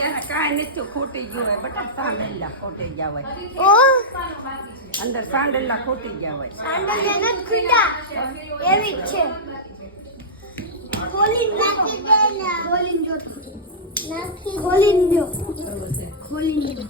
ત્યાં કાંઈ નથી ખૂટી ગયું હોય બટા સાંડેલા ખૂટી ગયા હોય ઓ અંદર સાંડેલા ખૂટી ગયા હોય સાંડલ ને નથી ખૂટા એવી જ છે ખોલીને નાખી દે ને ખોલીને જો નાખી ખોલીને જો ખોલીને જો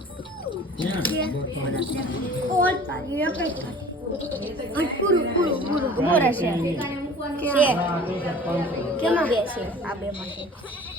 ઓલ તારી એક પૂરું બોરા છે કેમાં બે છે આ બે માં છે